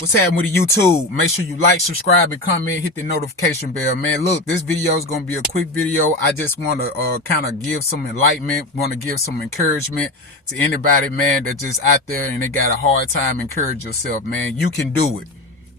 What's happening with the YouTube? Make sure you like, subscribe, and comment. Hit the notification bell, man. Look, this video is going to be a quick video. I just want to kind of give some enlightenment, want to give some encouragement to anybody, man, that's just out there and they got a hard time. Encourage yourself, man. You can do it.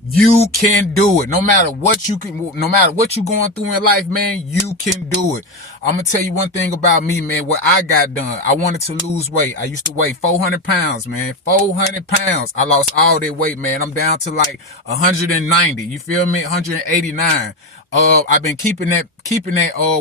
You can do it. No matter what you're going through in life, man, you can do it. I'm going to tell you one thing about me, man, what I got done. I wanted to lose weight. I used to weigh 400 pounds, man, 400 pounds. I lost all that weight, man. I'm down to like 190. You feel me? 189. I've been keeping that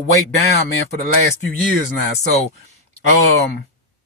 weight down, man, for the last few years now. So,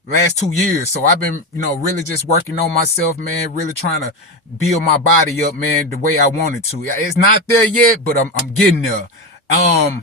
last 2 years. So I've been, really just working on myself, man, really trying to build my body up, man, the way I wanted to. It's not there yet, but I'm getting there. Yeah,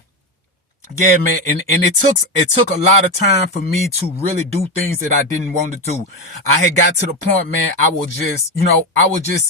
man. And it took a lot of time for me to really do things that I didn't want to do. I had got to the point, man, I was just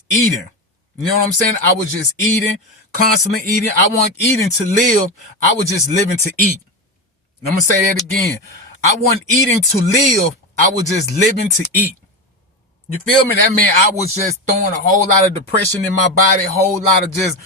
eating. You know what I'm saying? I was just eating, constantly eating. I wasn't eating to live. I was just living to eat. And I'm going to say that again. I wasn't eating to live. I was just living to eat. You feel me? That meant I was just throwing a whole lot of depression in my body, a whole lot of just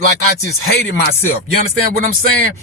like I just hated myself. You understand what I'm saying?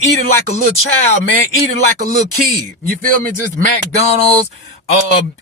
Eating like a little child, man, eating like a little kid. You feel me? Just McDonald's,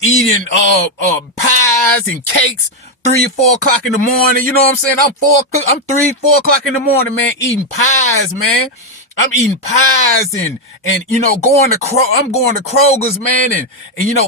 eating pies and cakes 3 or 4 o'clock in the morning. You know what I'm saying? I'm 3, 4 o'clock in the morning, man, eating pies, man. I'm eating pies and I'm going to Kroger's, man, and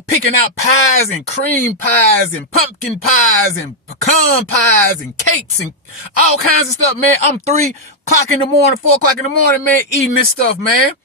picking out pies and cream pies and pumpkin pies and pecan pies and cakes and all kinds of stuff, man. I'm 3 o'clock in the morning, 4 o'clock in the morning, man, eating this stuff, man,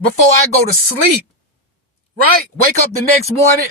before I go to sleep, right? Wake up the next morning,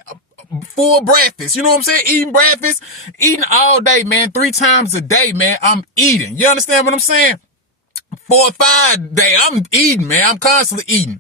full breakfast. You know what I'm saying? Eating breakfast, eating all day, man, 3 times a day, man. I'm eating. You understand what I'm saying? 4 or 5 days, I'm eating, man. I'm constantly eating.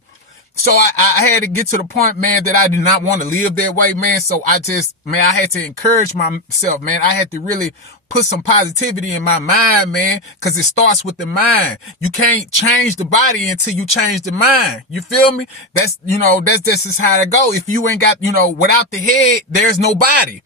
So I had to get to the point, man, that I did not want to live that way, man. So I had to encourage myself, man. I had to really put some positivity in my mind, man, because it starts with the mind. You can't change the body until you change the mind. You feel me? That's just how it go. If you ain't got, without the head, there's no body.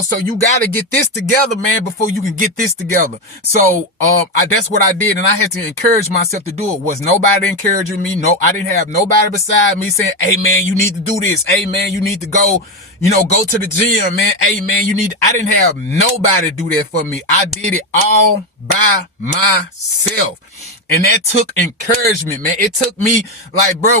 So you got to get this together, man, before you can get this together. So, that's what I did. And I had to encourage myself to do it. Was nobody encouraging me? No, I didn't have nobody beside me saying, hey, man, you need to do this. Hey, man, you need to go to the gym, man. Hey, man, I didn't have nobody do that for me. I did it all by myself. And that took encouragement, man. It took me like, bro,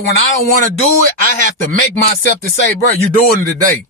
when I don't want to do it, I have to make myself to say, bro, you're doing it today.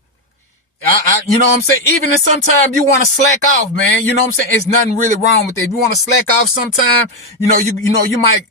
You know what I'm saying? Even if sometimes you want to slack off, man, you know what I'm saying? It's nothing really wrong with it. If you want to slack off sometime, you might,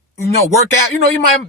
work out, you might,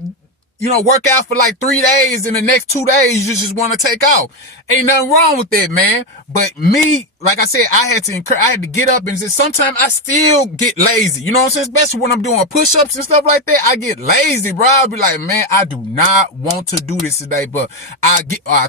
work out for like 3 days and the next 2 days you just want to take off. Ain't nothing wrong with that, man. But me, like I said, I had to get up and just sometimes I still get lazy. You know what I'm saying? Especially when I'm doing push-ups and stuff like that. I get lazy, bro. I'll be like, man, I do not want to do this today, but I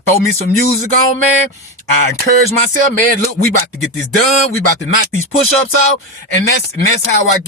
throw me some music on, man. I encourage myself, man, look, we about to get this done. We about to knock these push-ups out. And that's how I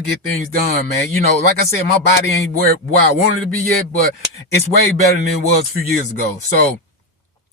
get things done, man. Like I said, my body ain't where I wanted to be yet, but it's way better than it was a few years ago. So,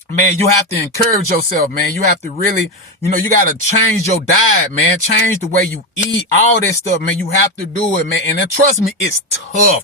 man, you have to encourage yourself, man. You have to really, you got to change your diet, man. Change the way you eat, all that stuff, man. You have to do it, man. And then, trust me, it's tough.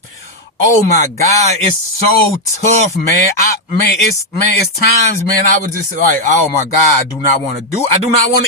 Oh my God, it's so tough, man. It's times, man, I was just like, oh my God, I do not want to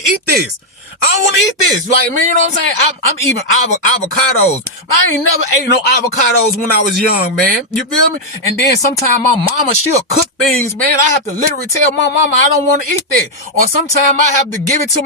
eat this. I don't want to eat this. Like, man, you know what I'm saying? I'm eating avocados. I ain't never ate no avocados when I was young, man. You feel me? And then sometimes my mama, she'll cook things, man. I have to literally tell my mama I don't want to eat that. Or sometimes I have to give it to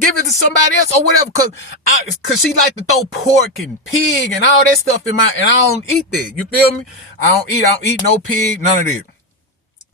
give it to somebody else or whatever. Cause she like to throw pork and pig and all that stuff and I don't eat that. You feel me? I don't eat no pig, none of that.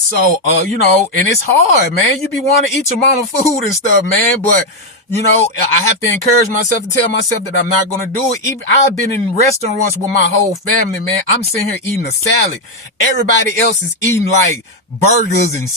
So, and it's hard, man. You be wanting to eat your mama food and stuff, man. But, I have to encourage myself to tell myself that I'm not going to do it. Even I've been in restaurants with my whole family, man. I'm sitting here eating a salad. Everybody else is eating like burgers and,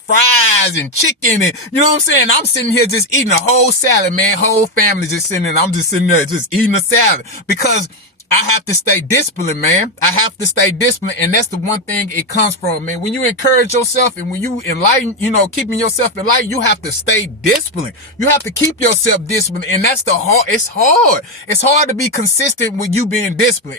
fries and chicken and, I'm sitting here just eating a whole salad, man. Whole family just sitting there. I'm just sitting there just eating a salad because I have to stay disciplined, man. I have to stay disciplined. And that's the one thing it comes from, man. When you encourage yourself and when you enlighten, keeping yourself enlightened, you have to stay disciplined. You have to keep yourself disciplined. And that's it's hard. It's hard to be consistent with you being disciplined.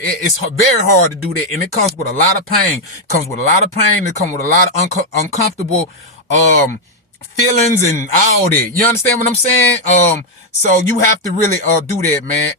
It's very hard to do that. And it comes with a lot of pain. It comes with a lot of pain. It comes with a lot of uncomfortable, feelings and all that. You understand what I'm saying? So you have to really, do that, man.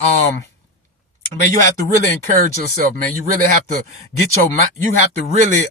Man, you have to really encourage yourself, man. You really have to get your mind. You have to really,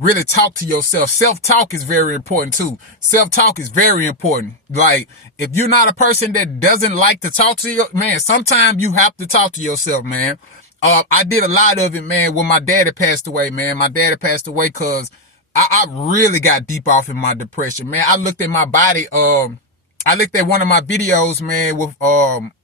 really talk to yourself. Self-talk is very important too. Self-talk is very important. Like, if you're not a person that doesn't like to talk to you, man, sometimes you have to talk to yourself, man. I did a lot of it, man, when my daddy passed away, man. My daddy passed away because I really got deep off in my depression, man. I looked at my body. I looked at one of my videos, man, with,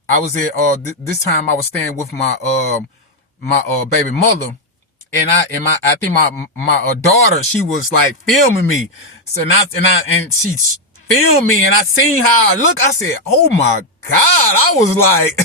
I was at, this time I was staying with my baby mother. And I think my daughter, she was like filming me. So and she filmed me and I seen how I look. I said, oh my God. I was like,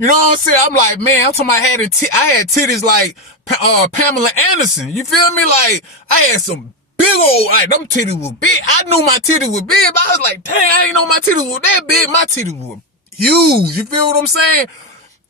you know what I'm saying? I'm like, man, I'm talking about I had titties like, Pamela Anderson. You feel me? Like, I had some big old, like, them titties were big. I knew my titties were big, but I was like, dang, I ain't know my titties were that big. My titties were huge. You feel what I'm saying?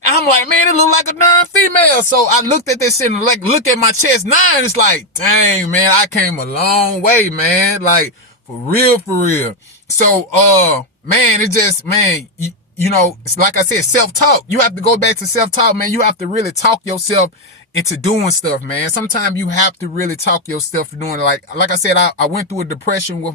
I'm like, man, it look like a darn female. So I looked at this shit and like, look at my chest now and it's like, dang, man, I came a long way, man. Like, for real, for real. So, man, it just, man, it's like I said, self-talk. You have to go back to self-talk, man. You have to really talk yourself into doing stuff, man. Sometimes you have to really talk yourself into doing it. Like I said, I went through a depression with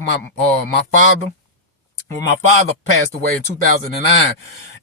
my father. When my father passed away in 2009,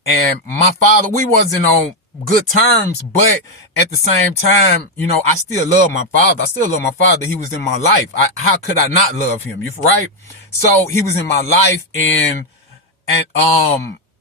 and my father, we wasn't on good terms, but at the same time, I still love my father. I still love my father. He was in my life. How could I not love him? You right? So he was in my life, and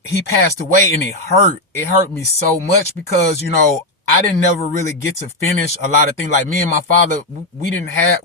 he passed away, and it hurt. It hurt me so much because, I didn't never really get to finish a lot of things. Like, me and my father, we didn't have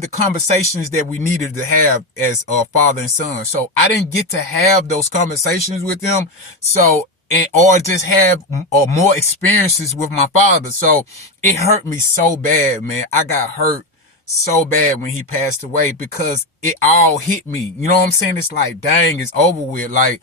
the conversations that we needed to have as father and son. So I didn't get to have those conversations with them. So, or just have more experiences with my father. So it hurt me so bad, man. I got hurt so bad when he passed away because it all hit me. You know what I'm saying? It's like, dang, it's over with. Like,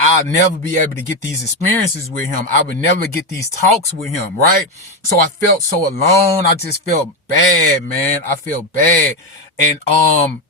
I'll never be able to get these experiences with him. I would never get these talks with him, right? So I felt so alone. I just felt bad, man. I felt bad. And don't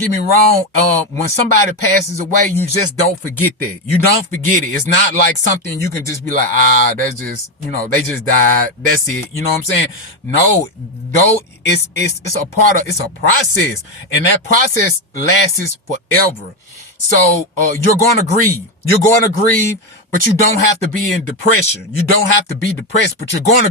get me wrong, when somebody passes away, you just don't forget that. You don't forget it. It's not like something you can just be like, that's just, they just died. That's it. You know what I'm saying? No, though it's a process, and that process lasts forever. So, you're going to grieve. You're going to grieve, but you don't have to be in depression. You don't have to be depressed, but you're going to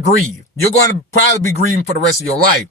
grieve. You're going to probably be grieving for the rest of your life,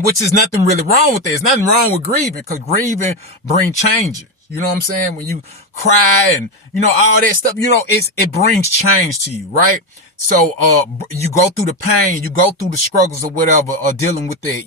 which is nothing really wrong with that. There's nothing wrong with grieving, because grieving brings changes. You know what I'm saying? When you cry and, all that stuff, it brings change to you, right? So, you go through the pain, you go through the struggles or whatever, dealing with that.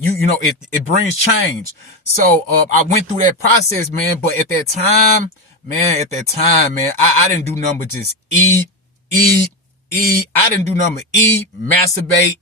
It brings change. So, I went through that process, man, but at that time, man, I didn't do nothing but just eat. I didn't do nothing but eat, masturbate,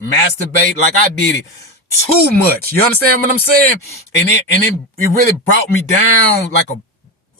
masturbate. Like, I did it too much. You understand what I'm saying? And it really brought me down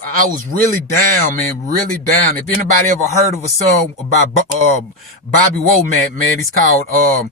I was really down, man, really down. If anybody ever heard of a song about Bobby Womack, man, it's called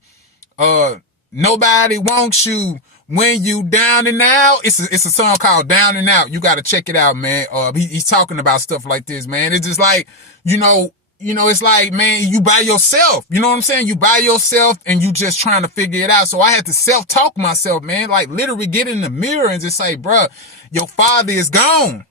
Nobody Wants You When You Down and Out. It's a song called Down and Out. You got to check it out, man. He's talking about stuff like this, man. It's just like, it's like, man, you by yourself. You know what I'm saying? You by yourself and you just trying to figure it out. So I had to self-talk myself, man. Like, literally get in the mirror and just say, bruh, your father is gone.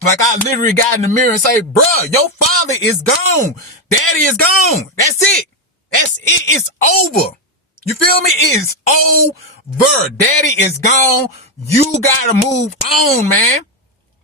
Like, I literally got in the mirror and say, bruh, your father is gone. Daddy is gone. That's it. That's it. It's over. You feel me? It's over. Daddy is gone. You gotta move on, man.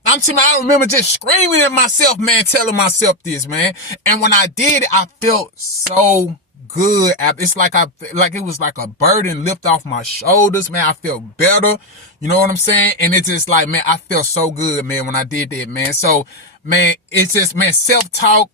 I remember just screaming at myself, man, telling myself this, man. And when I did it, I felt so good. It's like it was like a burden lift off my shoulders, man. I felt better. You know what I'm saying? And it's just like, man, I felt so good, man, when I did that, man. So, man, it's just, man, self-talk,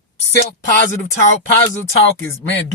positive talk is, man,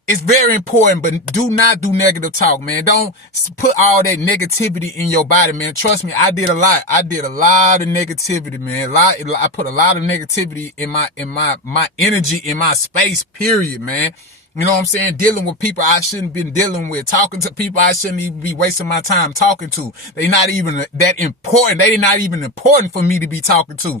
it's very important, but do not do negative talk, man. Don't put all that negativity in your body, man. Trust me, I did a lot. I did a lot of negativity, man. I put a lot of negativity in my energy, in my space, period, man. You know what I'm saying? Dealing with people I shouldn't been dealing with, talking to people I shouldn't even be wasting my time talking to. They not even that important. They not even important for me to be talking to.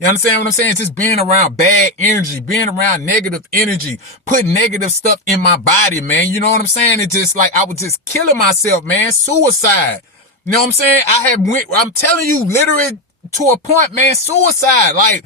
You understand what I'm saying? It's just being around bad energy, being around negative energy, putting negative stuff in my body, man. You know what I'm saying? It's just like I was just killing myself, man. Suicide. You know what I'm saying? I'm telling you, literally to a point, man, suicide. Like,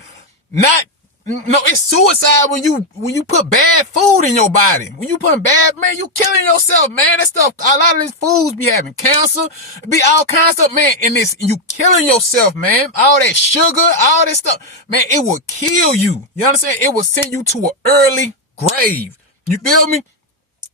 no, it's suicide when you put bad food in your body. When you put bad, man, you killing yourself, man. That stuff, a lot of these foods be having cancer, be all kinds of stuff, man. And you killing yourself, man. All that sugar, all that stuff, man, it will kill you. You understand? It will send you to an early grave. You feel me?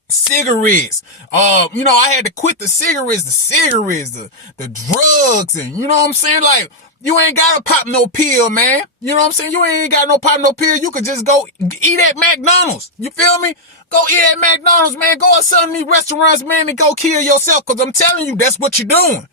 Cigarettes. I had to quit the cigarettes, the drugs, and you know what I'm saying? Like, you ain't gotta pop no pill, man. You know what I'm saying? You ain't got no pop no pill. You could just go eat at McDonald's. You feel me? Go eat at McDonald's, man. Go to some of these restaurants, man, and go kill yourself. Cause I'm telling you, that's what you're doing.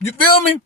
You feel me?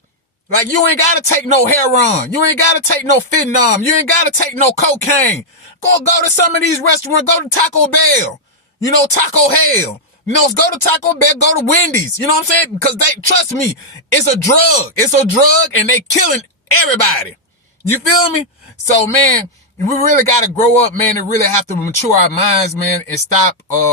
Like, you ain't gotta take no heroin. You ain't gotta take no fentanyl. You ain't gotta take no cocaine. Go to some of these restaurants. Go to Taco Bell. You know, Taco Hell. You know, go to Taco Bell, go to Wendy's. You know what I'm saying? Because trust me, it's a drug. It's a drug and they killing everybody. You feel me? So, man, we really got to grow up, man, and really have to mature our minds, man, and stop,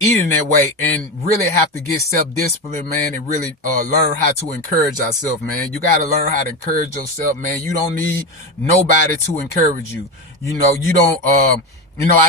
eating that way and really have to get self-discipline, man, and really learn how to encourage ourselves, man. You got to learn how to encourage yourself, man. You don't need nobody to encourage you. You know, you don't, I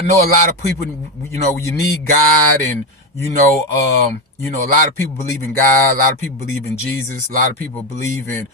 know a lot of people, you need God and, a lot of people believe in God. A lot of people believe in Jesus. A lot of people believe in,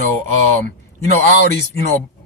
all these,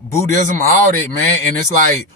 Buddhism, all that, man. And it's like,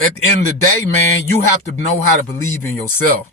at the end of the day, man, you have to know how to believe in yourself.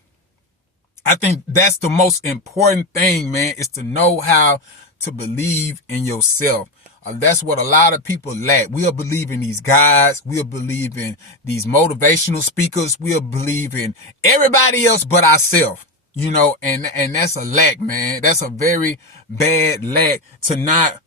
I think that's the most important thing, man, is to know how to believe in yourself. That's what a lot of people lack. We'll believe in these guys. We'll believe in these motivational speakers. We'll believe in everybody else but ourselves, and that's a lack, man. That's a very bad lack to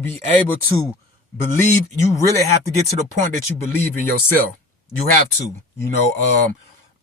be able to believe. You really have to get to the point that you believe in yourself. You have to, and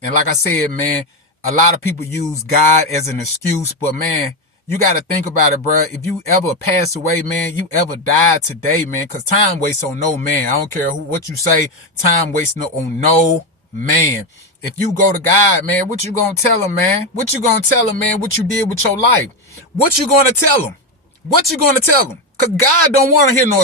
like I said, man, a lot of people use God as an excuse, but man, you got to think about it, bro. If you ever pass away, man, you ever died today, man, because time wastes on no man. I don't care what you say. Time wastes on no man. If you go to God, man, what you going to tell him, man? What you going to tell him, man, what you did with your life? What you going to tell him? What you going to tell him? Because God don't want to hear no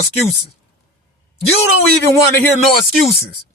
excuses. You don't even want to hear no excuses.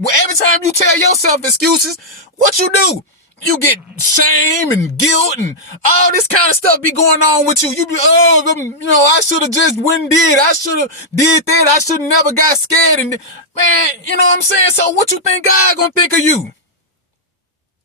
Well, every time you tell yourself excuses, what you do? You get shame and guilt and all this kind of stuff be going on with you. You be, I should have just went and did. I should have did that. I should have never got scared. And man, you know what I'm saying? So what you think God gonna think of you?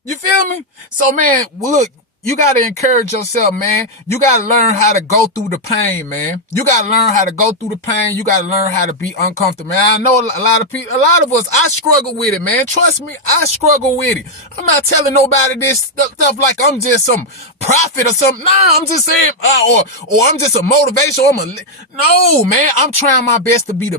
You feel me? So man, look, you got to encourage yourself, man. You got to learn how to go through the pain, man. You got to learn how to go through the pain. You got to learn how to be uncomfortable, man. I know a lot of us, I struggle with it, man. Trust me, I struggle with it. I'm not telling nobody this stuff like I'm just some prophet or something. Nah, I'm just saying, or I'm just a motivation. No, man. I'm trying my best to be the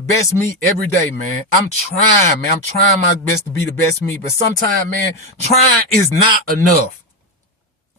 best me every day, man. I'm trying, man. I'm trying my best to be the best me. But sometimes, man, trying is not enough.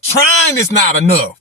Trying is not enough.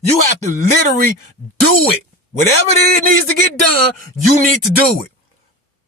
You have to literally do it. Whatever it needs to get done, you need to do it.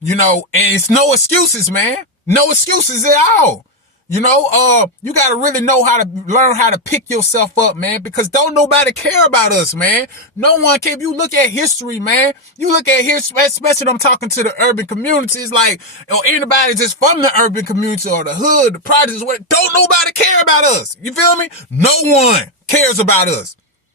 And it's no excuses, man. No excuses at all. You got to really learn how to pick yourself up, man, because don't nobody care about us, man. No one care. If you look at history, man, you look at history, especially I'm talking to the urban communities, like, or anybody just from the urban community or the hood, the projects, don't nobody care about us. You feel me? No one cares about us.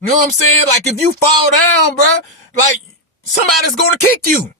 You know what I'm saying? Like, if you fall down, bro, like, somebody's going to kick you.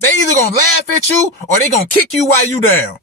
They either going to laugh at you or they going to kick you while you down.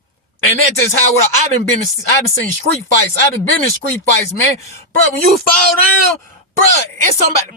And that's just how I done seen street fights. I done been in street fights, man. Bro, when you fall down, bro, it's somebody,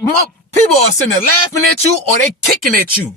people are sitting there laughing at you or they kicking at you.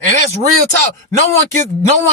And that's real talk. No one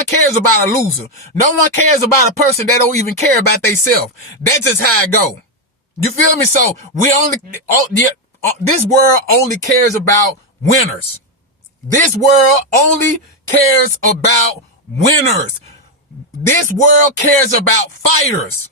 cares about a loser. No one cares about a person that don't even care about themselves. That's just how it go. You feel me? So this world only cares about winners. This world only cares about winners. This world cares about fighters.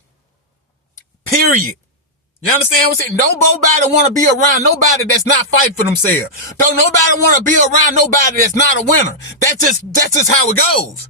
Period. You understand what I'm saying? Don't nobody want to be around nobody that's not fighting for themselves. Don't nobody want to be around nobody that's not a winner. That's just how it goes.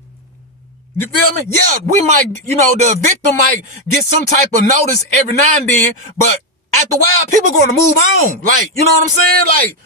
You feel me? Yeah, we might, the victim might get some type of notice every now and then, but after a while, people going to move on. Like, you know what I'm saying? Like,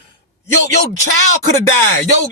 your child could have died. Your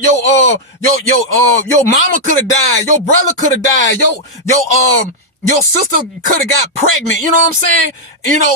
mama could have died. Your brother could have died. Your sister could have got pregnant. You know what I'm saying?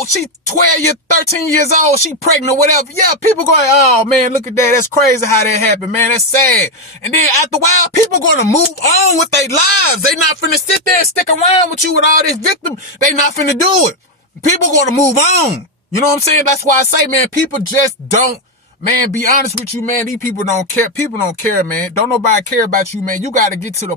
She 13 years old. She pregnant or whatever. Yeah, people going, oh man, look at that. That's crazy how that happened, man. That's sad. And then after a while, people going to move on with their lives. They not finna sit there and stick around with you with all this victim. They not finna do it. People going to move on. You know what I'm saying? That's why I say, man, people just don't, man, be honest with you, man. These people don't care. People don't care, man. Don't nobody care about you, man. You got to get to the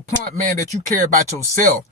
point, man, that you care about yourself.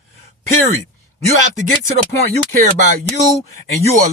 Period. You have to get to the point you care about you, and you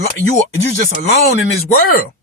just alone in this world.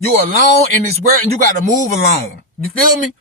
You're alone in this world, and you got to move alone. You feel me?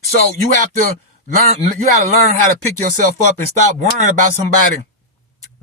So you have to learn. You got to learn how to pick yourself up and stop worrying about somebody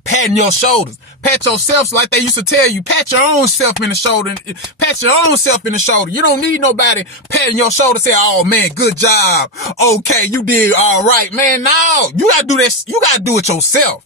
patting your shoulders. Pat yourself like they used to tell you. Pat your own self in the shoulder. Pat your own self in the shoulder. You don't need nobody patting your shoulder say, oh man, good job. Okay, you did all right. Man, no. You got to do this. You got to do it yourself.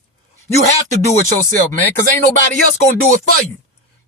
You have to do it yourself, man, because ain't nobody else going to do it for you.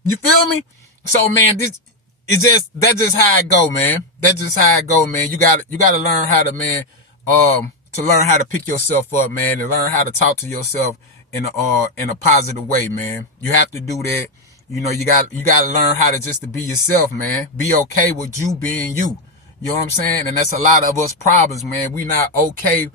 You feel me? So, man, that's just how it go, man. That's just how it go, man. You got to learn how to, man, to learn how to pick yourself up, man, and learn how to talk to yourself in a positive way, man. You have to do that. You got to learn how to just to be yourself, man. Be okay with you being you. You know what I'm saying? And that's a lot of us problems, man. We're not okay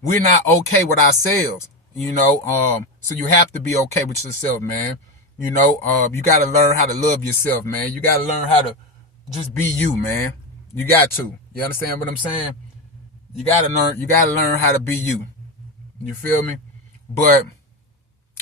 with ourselves. So you have to be okay with yourself, man. You got to learn how to love yourself, man. You got to learn how to just be you, man. You got to. You understand what I'm saying? You got to learn how to be you. You feel me? But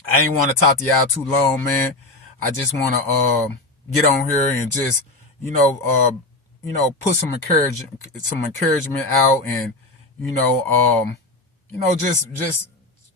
I ain't want to talk to y'all too long, man. I just want to get on here and just, put some encouragement out, and just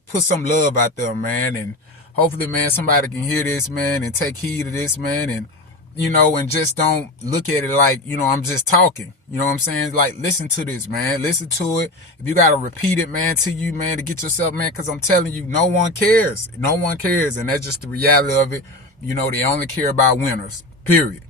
put some love out there, man. And hopefully, man, somebody can hear this, man, and take heed of this, man, and and just don't look at it like, I'm just talking. You know what I'm saying? Like, listen to this, man. Listen to it. If you got to repeat it, man, to you, man, to get yourself, man, because I'm telling you, no one cares. No one cares. And that's just the reality of it. They only care about winners. Period.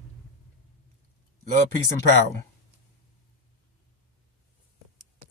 Love, peace, and power.